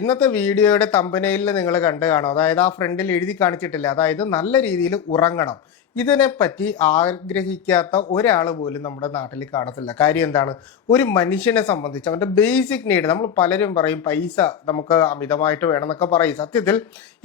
ഇന്നത്തെ വീഡിയോയുടെ തമ്പനയിൽ നിങ്ങൾ കണ്ടു കാണും. അതായത് ആ ഫ്രണ്ടിൽ എഴുതി കാണിച്ചിട്ടില്ല. അതായത് നല്ല രീതിയിൽ ഉറങ്ങണം. ഇതിനെപ്പറ്റി ആഗ്രഹിക്കാത്ത ഒരാൾ പോലും നമ്മുടെ നാട്ടിൽ കാണത്തില്ല. കാര്യം എന്താണ്? ഒരു മനുഷ്യനെ സംബന്ധിച്ച് അവൻ്റെ ബേസിക് നീഡ്, നമ്മൾ പലരും പറയും പൈസ നമുക്ക് അമിതമായിട്ട് വേണമെന്നൊക്കെ പറയും. സത്യത്തിൽ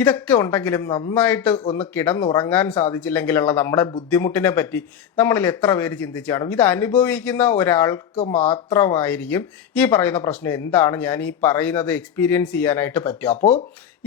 ഇതൊക്കെ ഉണ്ടെങ്കിലും നന്നായിട്ട് ഒന്ന് കിടന്നുറങ്ങാൻ സാധിച്ചില്ലെങ്കിലുള്ള നമ്മുടെ ബുദ്ധിമുട്ടിനെ പറ്റി നമ്മളിൽ എത്ര പേര് ചിന്തിച്ചു കാണും? ഇത് അനുഭവിക്കുന്ന ഒരാൾക്ക് മാത്രമായിരിക്കും ഈ പറയുന്ന പ്രശ്നം എന്താണ് ഞാൻ ഈ പറയുന്നത് എക്സ്പീരിയൻസ് ചെയ്യാനായിട്ട് പറ്റും. അപ്പോൾ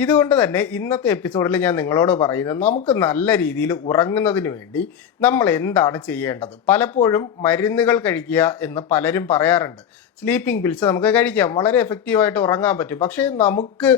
ഇതുകൊണ്ട് തന്നെ ഇന്നത്തെ എപ്പിസോഡിൽ ഞാൻ നിങ്ങളോട് പറയുന്നത്, നമുക്ക് നല്ല രീതിയിൽ ഉറങ്ങുന്നതിന് വേണ്ടി നമ്മൾ എന്താണ് ചെയ്യേണ്ടത്. പലപ്പോഴും മരുന്നുകൾ കഴിക്കുക എന്ന് പലരും പറയാറുണ്ട്. സ്ലീപ്പിംഗ് പിൽസ് നമുക്ക് കഴിക്കാം, വളരെ എഫക്റ്റീവായിട്ട് ഉറങ്ങാൻ പറ്റും. പക്ഷേ നമുക്ക്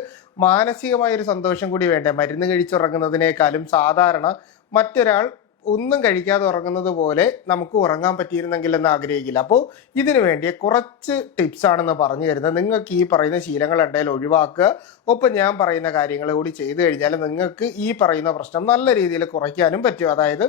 മാനസികമായൊരു സന്തോഷം കൂടി വേണ്ടേ? മരുന്ന് കഴിച്ചുറങ്ങുന്നതിനേക്കാളും സാധാരണ മറ്റൊരാൾ ഒന്നും കഴിക്കാതെ ഉറങ്ങുന്നത് പോലെ നമുക്ക് ഉറങ്ങാൻ പറ്റിയിരുന്നെങ്കിൽ എന്ന് ആഗ്രഹിക്കില്ല. അപ്പോൾ ഇതിനു വേണ്ടിയ കുറച്ച് ടിപ്സ് ആണെന്ന് പറഞ്ഞു തരുന്നത്. നിങ്ങൾക്ക് ഈ പറയുന്ന ശീലങ്ങൾ ഉണ്ടെങ്കിൽ ഒഴിവാക്കുക. ഒപ്പം ഞാൻ പറയുന്ന കാര്യങ്ങൾ കൂടി ചെയ്തു കഴിഞ്ഞാൽ നിങ്ങൾക്ക് ഈ പറയുന്ന പ്രശ്നം നല്ല രീതിയിൽ കുറയ്ക്കാനും പറ്റും. അതായത്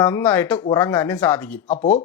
നന്നായിട്ട് ഉറങ്ങാനും സാധിക്കും. അപ്പോൾ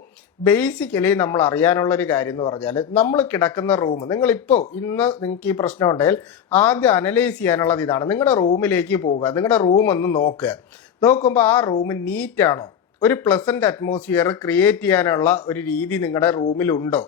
ബേസിക്കലി നമ്മൾ അറിയാനുള്ളൊരു കാര്യം എന്ന് പറഞ്ഞാൽ, നമ്മൾ കിടക്കുന്ന റൂം, നിങ്ങളിപ്പോൾ ഇന്ന് നിങ്ങൾക്ക് ഈ പ്രശ്നം ഉണ്ടെങ്കിൽ ആദ്യം അനലൈസ് ചെയ്യാനുള്ളത് ഇതാണ്. നിങ്ങളുടെ റൂമിലേക്ക് പോവുക, നിങ്ങളുടെ റൂം ഒന്ന് നോക്കുക. നോക്കുമ്പോൾ ആ റൂം നീറ്റ് ആണോ? ഒരു പ്ലസന്റ് അറ്റ്മോസ്ഫിയർ ക്രിയേറ്റ് ചെയ്യാനുള്ള ഒരു രീതി നിങ്ങളുടെ റൂമിലുണ്ടോ?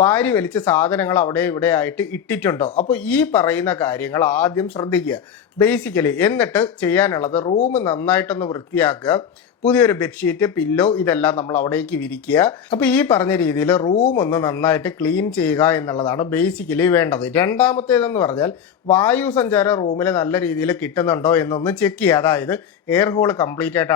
വാരി വലിച്ച സാധനങ്ങൾ അവിടെ ഇവിടെ ആയിട്ട് ഇട്ടിട്ടുണ്ടോ? അപ്പോൾ ഈ പറയുന്ന കാര്യങ്ങൾ ആദ്യം ശ്രദ്ധിക്കുക ബേസിക്കലി. എന്നിട്ട് ചെയ്യാനുള്ളത്, റൂം നന്നായിട്ടൊന്ന് വൃത്തിയാക്കുക. പുതിയൊരു ബെഡ്ഷീറ്റ്, പില്ലോ, ഇതെല്ലാം നമ്മൾ അവിടേക്ക് വിരിക്കുക. അപ്പോൾ ഈ പറഞ്ഞ രീതിയിൽ റൂം ഒന്ന് നന്നായിട്ട് ക്ലീൻ ചെയ്യുക എന്നുള്ളതാണ് ബേസിക്കലി വേണ്ടത്. രണ്ടാമത്തേതെന്ന് പറഞ്ഞാൽ, വായു സഞ്ചാരം റൂമിൽ നല്ല രീതിയിൽ കിട്ടുന്നുണ്ടോ എന്നൊന്ന് ചെക്ക് ചെയ്യുക. അതായത് എയർ ഹോൾ കംപ്ലീറ്റ് ആയിട്ട്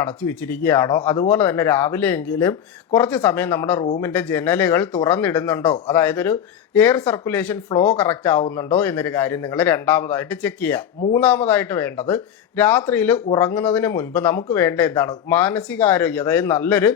അടച്ചു വെച്ചിരിക്കുകയാണോ? അതുപോലെ തന്നെ രാവിലെയെങ്കിലും കുറച്ച് സമയം നമ്മുടെ റൂമിൻ്റെ ജനലുകൾ തുറന്നിടുന്നുണ്ടോ? അതായത് ഒരു എയർ സർക്കുലേഷൻ ഫ്ലോ കറക്റ്റ് ആവുന്നുണ്ടോ എന്നൊരു കാര്യം നിങ്ങൾ രണ്ടാമതായിട്ട് ചെക്ക് ചെയ്യുക. മൂന്നാമതായിട്ട് വേണ്ടത്, രാത്രിയിൽ ഉറങ്ങുന്നതിന് മുൻപ് നമുക്ക് വേണ്ട എന്താണ്? മാനസികാരോഗ്യം. അതായത് നല്ലൊരു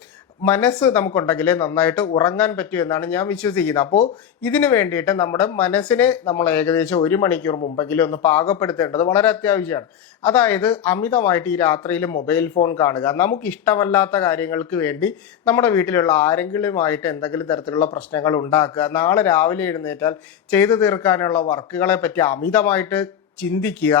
മനസ്സ് നമുക്കുണ്ടെങ്കിലേ നന്നായിട്ട് ഉറങ്ങാൻ പറ്റൂ എന്നാണ് ഞാൻ വിശ്വസിക്കുന്നത്. അപ്പോൾ ഇതിനു വേണ്ടിയിട്ട് നമ്മുടെ മനസ്സിനെ നമ്മൾ ഏകദേശം 1 മണിക്കൂർ മുമ്പെങ്കിലും ഒന്ന് പാകപ്പെടുത്തേണ്ടത് വളരെ അത്യാവശ്യമാണ്. അതായത് അമിതമായിട്ട് ഈ രാത്രിയിൽ മൊബൈൽ ഫോൺ കാണുക, നമുക്ക് ഇഷ്ടമല്ലാത്ത കാര്യങ്ങൾക്ക് വേണ്ടി നമ്മുടെ വീട്ടിലുള്ള ആരെങ്കിലുമായിട്ട് എന്തെങ്കിലും തരത്തിലുള്ള പ്രശ്നങ്ങൾ ഉണ്ടാക്കുക, നാളെ രാവിലെ എഴുന്നേറ്റാൽ ചെയ്തു തീർക്കാനുള്ള വർക്കുകളെ പറ്റി അമിതമായിട്ട് ചിന്തിക്കുക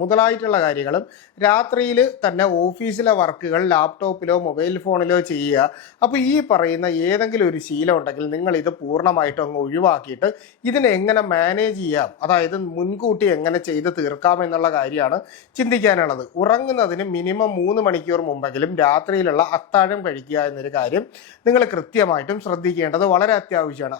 മുതലായിട്ടുള്ള കാര്യങ്ങളും രാത്രിയിൽ തന്നെ ഓഫീസിലെ വർക്കുകൾ ലാപ്ടോപ്പിലോ മൊബൈൽ ഫോണിലോ ചെയ്യുക. അപ്പോൾ ഈ പറയുന്ന ഏതെങ്കിലും ഒരു ശീലം ഉണ്ടെങ്കിൽ നിങ്ങൾ ഇത് പൂർണ്ണമായിട്ടും അങ്ങ് ഒഴിവാക്കിയിട്ട് ഇതിനെ എങ്ങനെ മാനേജ് ചെയ്യാം, അതായത് മുൻകൂട്ടി എങ്ങനെ ചെയ്ത് തീർക്കാം എന്നുള്ള കാര്യമാണ് ചിന്തിക്കാനുള്ളത്. ഉറങ്ങുന്നതിന് മിനിമം 3 മണിക്കൂർ മുമ്പെങ്കിലും രാത്രിയിലുള്ള അത്താഴം കഴിക്കുക എന്നൊരു കാര്യം നിങ്ങൾ കൃത്യമായിട്ടും ശ്രദ്ധിക്കേണ്ടത് വളരെ അത്യാവശ്യമാണ്.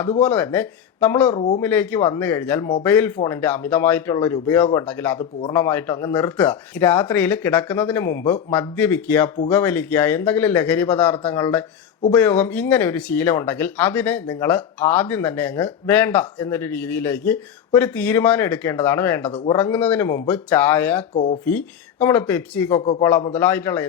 അതുപോലെ തന്നെ നമ്മൾ റൂമിലേക്ക് വന്നു കഴിഞ്ഞാൽ മൊബൈൽ ഫോണിന്റെ അമിതമായിട്ടുള്ള ഒരു ഉപയോഗം ഉണ്ടെങ്കിൽ അത് പൂർണ്ണമായിട്ടും അങ്ങ് നിർത്തുക. രാത്രിയിൽ കിടക്കുന്നതിന് മുമ്പ് മദ്യപിക്കുക, പുകവലിക്കുക, എന്തെങ്കിലും ലഹരി പദാർത്ഥങ്ങളുടെ ഉപയോഗം, ഇങ്ങനെ ഒരു ശീലം ഉണ്ടെങ്കിൽ അതിനെ നിങ്ങൾ ആദ്യം തന്നെ അങ്ങ് വേണ്ട എന്നൊരു രീതിയിലേക്ക് ഒരു തീരുമാനം എടുക്കേണ്ടതാണ് വേണ്ടത്. ഉറങ്ങുന്നതിന് മുമ്പ് ചായ, കോഫി, നമ്മൾ പെപ്സി, കൊക്കക്കോള മുതലായിട്ടുള്ള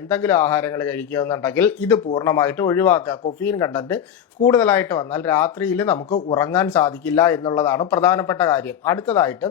എന്തെങ്കിലും ആഹാരങ്ങൾ കഴിക്കുക എന്നുണ്ടെങ്കിൽ ഇത് പൂർണ്ണമായിട്ട് ഒഴിവാക്കുക. കൊഫീൻ കണ്ടന്റ് കൂടുതലായിട്ട് വന്നാൽ രാത്രിയിൽ നമുക്ക് ഉറങ്ങാൻ സാധിക്കില്ല എന്നുള്ളതാണ് പ്രധാനപ്പെട്ട കാര്യം. അടുത്തതായിട്ട്,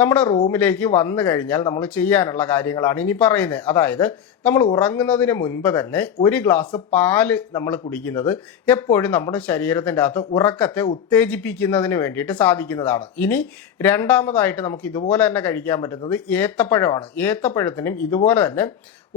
നമ്മുടെ റൂമിലേക്ക് വന്നു കഴിഞ്ഞാൽ നമ്മൾ ചെയ്യാനുള്ള കാര്യങ്ങളാണ് ഇനി പറയുന്നത്. അതായത് നമ്മൾ ഉറങ്ങുന്നതിന് മുൻപ് തന്നെ 1 ഗ്ലാസ് പാല് നമ്മൾ കുടിക്കുന്നത് എപ്പോഴും നമ്മുടെ ശരീരത്തിൻ്റെ അകത്ത് ഉറക്കത്തെ ഉത്തേജിപ്പിക്കുന്നതിന് വേണ്ടിയിട്ട് സാധിക്കുന്നതാണ്. ഇനി രണ്ടാമതായിട്ട് നമുക്ക് ഇതുപോലെ തന്നെ കഴിക്കാൻ പറ്റുന്നത് ഏത്തപ്പഴമാണ്. ഏത്തപ്പഴത്തിനും ഇതുപോലെ തന്നെ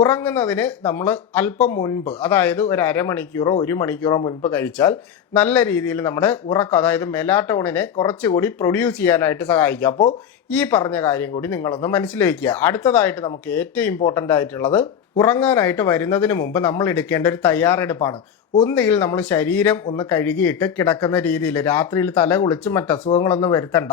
ഉറങ്ങുന്നതിന് നമ്മൾ അല്പം മുൻപ്, അതായത് ഒരു അരമണിക്കൂറോ 1 മണിക്കൂറോ മുൻപ് കഴിച്ചാൽ നല്ല രീതിയിൽ നമ്മുടെ ഉറക്കം, അതായത് മെലാറ്റോണിനെ കുറച്ചുകൂടി പ്രൊഡ്യൂസ് ചെയ്യാനായിട്ട് സഹായിക്കും. അപ്പോൾ ഈ പറഞ്ഞ കാര്യം കൂടി നിങ്ങളൊന്ന് മനസ്സിലാക്കുക. അടുത്തതായിട്ട് നമുക്ക് ഏറ്റവും ഇമ്പോർട്ടൻ്റ് ആയിട്ടുള്ളത്, ഉറങ്ങാനായിട്ട് വരുന്നതിന് മുമ്പ് നമ്മൾ എടുക്കേണ്ട ഒരു തയ്യാറെടുപ്പാണ്. ഒന്നുകിൽ നമ്മൾ ശരീരം ഒന്ന് കഴുകിയിട്ട് കിടക്കുന്ന രീതിയിൽ, രാത്രിയിൽ തല കുളിച്ച് മറ്റസുഖങ്ങളൊന്നും വരുത്തണ്ട,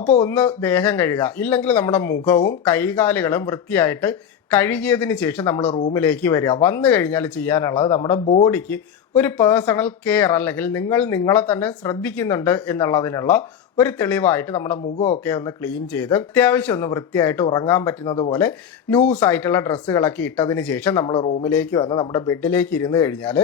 അപ്പോൾ ഒന്ന് ദേഹം കഴുകുക. ഇല്ലെങ്കിൽ നമ്മുടെ മുഖവും കൈകാലുകളും വൃത്തിയായിട്ട് കഴുകിയതിന് ശേഷം നമ്മൾ റൂമിലേക്ക് വരിക. വന്നു കഴിഞ്ഞാൽ ചെയ്യാനുള്ളത്, നമ്മുടെ ബോഡിക്ക് ഒരു പേഴ്സണൽ കെയർ, അല്ലെങ്കിൽ നിങ്ങൾ നിങ്ങളെ തന്നെ ശ്രദ്ധിക്കുന്നുണ്ട് എന്നുള്ളതിനുള്ള ഒരു തെളിവായിട്ട് നമ്മുടെ മുഖമൊക്കെ ഒന്ന് ക്ലീൻ ചെയ്ത് അത്യാവശ്യം ഒന്ന് വൃത്തിയായിട്ട് ഉറങ്ങാൻ പറ്റുന്നത് പോലെ ലൂസായിട്ടുള്ള ഡ്രസ്സുകളൊക്കെ ഇട്ടതിന് ശേഷം നമ്മൾ റൂമിലേക്ക് വന്ന് നമ്മുടെ ബെഡിലേക്ക് ഇരുന്ന് കഴിഞ്ഞാൽ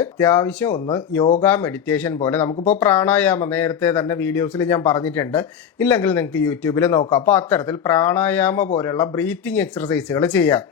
അത്യാവശ്യം ഒന്ന് യോഗ മെഡിറ്റേഷൻ പോലെ, നമുക്കിപ്പോൾ പ്രാണായാമം നേരത്തെ തന്നെ വീഡിയോസിൽ ഞാൻ പറഞ്ഞിട്ടുണ്ട്, ഇല്ലെങ്കിൽ നിങ്ങൾക്ക് യൂട്യൂബിൽ നോക്കാം. അപ്പോൾ അത്തരത്തിൽ പ്രാണായാമ പോലെയുള്ള ബ്രീത്തിങ് എക്സർസൈസുകൾ ചെയ്യാം.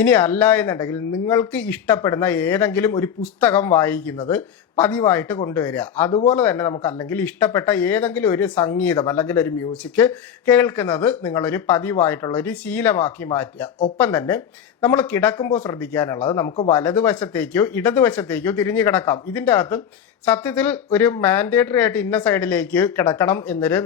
ഇനി അല്ല എന്നുണ്ടെങ്കിൽ നിങ്ങൾക്ക് ഇഷ്ടപ്പെടുന്ന ഏതെങ്കിലും ഒരു പുസ്തകം വായിക്കുന്നത് പതിവായിട്ട് കൊണ്ടുവരിക. അതുപോലെ തന്നെ നമുക്ക് അല്ലെങ്കിൽ ഇഷ്ടപ്പെട്ട ഏതെങ്കിലും ഒരു സംഗീതം അല്ലെങ്കിൽ ഒരു മ്യൂസിക് കേൾക്കുന്നത് നിങ്ങളൊരു പതിവായിട്ടുള്ള ഒരു ശീലമാക്കി മാറ്റുക. ഒപ്പം തന്നെ നമ്മൾ കിടക്കുമ്പോൾ ശ്രദ്ധിക്കാനുള്ളത്, നമുക്ക് വലതുവശത്തേക്കോ ഇടതുവശത്തേക്കോ തിരിഞ്ഞു കിടക്കാം. ഇതിൻ്റെ അകത്ത് സത്യത്തിൽ ഒരു മാൻഡേറ്ററി ആയിട്ട് ഇന്ന സൈഡിലേക്ക് കിടക്കണം എന്നൊരു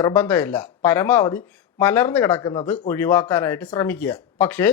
നിർബന്ധമില്ല. പരമാവധി മലർന്ന് കിടക്കുന്നത് ഒഴിവാക്കാനായിട്ട് ശ്രമിക്കുക. പക്ഷേ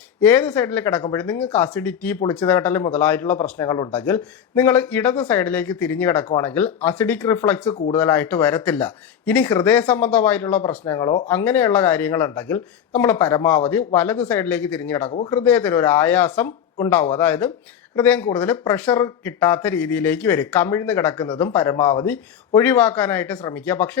ഏത് സൈഡിൽ കിടക്കുമ്പോഴും നിങ്ങൾക്ക് അസിഡിറ്റി, പുളിച്ചതകട്ടൽ മുതലായിട്ടുള്ള പ്രശ്നങ്ങളുണ്ടെങ്കിൽ നിങ്ങൾ ഇടത് സൈഡിലേക്ക് തിരിഞ്ഞു കിടക്കുവാണെങ്കിൽ അസിഡിക് റിഫ്ലക്സ് കൂടുതലായിട്ട് വരത്തില്ല. ഇനി ഹൃദയ സംബന്ധമായിട്ടുള്ള പ്രശ്നങ്ങളോ അങ്ങനെയുള്ള കാര്യങ്ങളുണ്ടെങ്കിൽ നമ്മൾ പരമാവധി വലത് സൈഡിലേക്ക് തിരിഞ്ഞു കിടക്കുമ്പോൾ ഹൃദയത്തിന് ഒരു ആയാസം ഉണ്ടാവും. അതായത് ഹൃദയം കൂടുതൽ പ്രഷർ കിട്ടാത്ത രീതിയിലേക്ക് വരും. കമിഴ്ന്ന് കിടക്കുന്നതും പരമാവധി ഒഴിവാക്കാനായിട്ട് ശ്രമിക്കുക. പക്ഷേ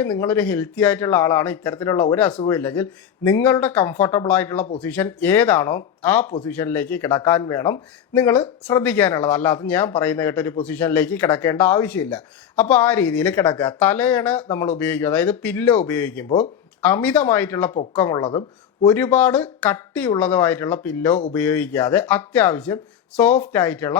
നിങ്ങളൊരു ഹെൽത്തി ആയിട്ടുള്ള ആളാണ്, ഇത്തരത്തിലുള്ള ഒരു അസുഖവും ഇല്ലെങ്കിൽ നിങ്ങളുടെ കംഫർട്ടബിൾ ആയിട്ടുള്ള പൊസിഷൻ ഏതാണോ ആ പൊസിഷനിലേക്ക് കിടക്കാൻ വേണം നിങ്ങൾ ശ്രദ്ധിക്കാനുള്ളത്. അല്ലാതെ ഞാൻ പറയുന്ന കേട്ടൊരു പൊസിഷനിലേക്ക് കിടക്കേണ്ട ആവശ്യമില്ല. അപ്പോൾ ആ രീതിയിൽ കിടക്കുക. തലയണ നമ്മൾ ഉപയോഗിക്കുക, അതായത് പില്ലോ ഉപയോഗിക്കുമ്പോൾ അമിതമായിട്ടുള്ള പൊക്കമുള്ളതും ഒരുപാട് കട്ടിയുള്ളതുമായിട്ടുള്ള പില്ലോ ഉപയോഗിക്കാതെ അത്യാവശ്യം സോഫ്റ്റ് ആയിട്ടുള്ള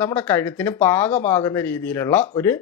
നമ്മുടെ കഴുത്തിന് പാകമാകുന്ന രീതിയിലുള്ള ഒരു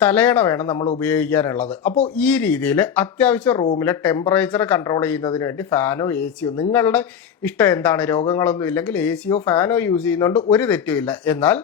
തലയണ വേണം നമ്മൾ ഉപയോഗിക്കാനുള്ളത്. അപ്പോൾ ഈ രീതിയിൽ അത്യാവശ്യം റൂമിലെ ടെമ്പറേച്ചർ കൺട്രോൾ ചെയ്യുന്നതിന് വേണ്ടി ഫാനോ എ സിയോ, നിങ്ങളുടെ ഇഷ്ടം എന്താണ്, രോഗങ്ങളൊന്നും ഇല്ലെങ്കിൽ എ സിയോ ഫാനോ യൂസ് ചെയ്യുന്നതുകൊണ്ട് ഒരു തെറ്റുമില്ല. എന്നാൽ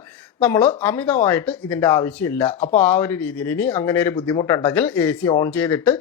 നമ്മൾ അമിതമായിട്ട് ഇതിൻ്റെ ആവശ്യമില്ല. അപ്പോൾ ആ ഒരു രീതിയിൽ ഇനി അങ്ങനെ ഒരു ബുദ്ധിമുട്ടുണ്ടെങ്കിൽ എ സി ഓൺ ചെയ്തിട്ട്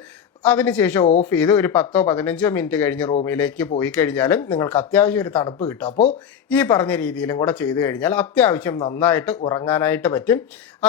അതിനുശേഷം ഓഫ് ചെയ്ത് ഒരു 10-15 മിനിറ്റ് കഴിഞ്ഞ് റൂമിലേക്ക് പോയി കഴിഞ്ഞാലും നിങ്ങൾക്ക് അത്യാവശ്യം ഒരു തണുപ്പ് കിട്ടും. അപ്പോൾ ഈ പറഞ്ഞ രീതിയിലും കൂടെ ചെയ്ത് കഴിഞ്ഞാൽ അത്യാവശ്യം നന്നായിട്ട് ഉറങ്ങാനായിട്ട് പറ്റും.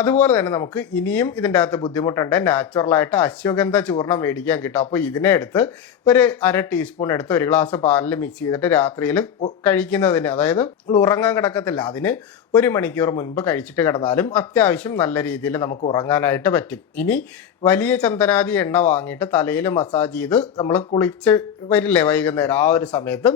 അതുപോലെ തന്നെ നമുക്ക് ഇനിയും ഇതിൻ്റെ അകത്ത് ബുദ്ധിമുട്ടുണ്ട്, നാച്ചുറലായിട്ട് അശ്വഗന്ധ ചൂർണം മേടിക്കാൻ കിട്ടും. അപ്പോൾ ഇതിനെ എടുത്ത് ഒരു 1/2 ടീസ്പൂൺ എടുത്ത് 1 ഗ്ലാസ് പാലിൽ മിക്സ് ചെയ്തിട്ട് രാത്രിയിൽ കഴിക്കുന്നതിന്, അതായത് ഉറങ്ങാൻ കിടക്കത്തില്ല, അതിന് 1 മണിക്കൂർ മുൻപ് കഴിച്ചിട്ട് കിടന്നാലും അത്യാവശ്യം നല്ല രീതിയിൽ നമുക്ക് ഉറങ്ങാനായിട്ട് പറ്റും. ഇനി വലിയ ചന്ദനാദി എണ്ണ വാങ്ങിയിട്ട് തലയിൽ മസാജ് ചെയ്ത് നമ്മൾ കുളിച്ച് വരില്ലേ വൈകുന്നേരം, ആ ഒരു സമയത്ത്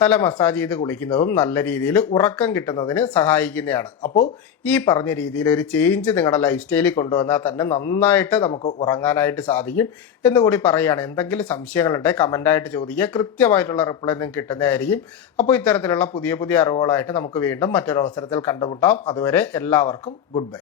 തല മസാജ് ചെയ്ത് കുളിക്കുന്നതും നല്ല രീതിയിൽ ഉറക്കം കിട്ടുന്നതിന് സഹായിക്കുന്നതാണ്. അപ്പോൾ ഈ പറഞ്ഞ രീതിയിൽ ഒരു ചേഞ്ച് നിങ്ങളുടെ ലൈഫ് സ്റ്റൈലിൽ കൊണ്ടുവന്നാൽ തന്നെ നന്നായിട്ട് നമുക്ക് ഉറങ്ങാനായിട്ട് സാധിക്കും എന്നുകൂടി പറയുകയാണ്. എന്തെങ്കിലും സംശയങ്ങളുണ്ടെങ്കിൽ കമൻ്റായിട്ട് ചോദിക്കുക, കൃത്യമായിട്ടുള്ള റിപ്ലൈ നിങ്ങൾക്ക് കിട്ടുന്നതായിരിക്കും. അപ്പോൾ ഇത്തരത്തിലുള്ള പുതിയ പുതിയ അറിവുകളായിട്ട് നമുക്ക് വീണ്ടും മറ്റൊരു അവസരത്തിൽ കണ്ടുമുട്ടാം. അതുവരെ എല്ലാവർക്കും ഗുഡ് ബൈ.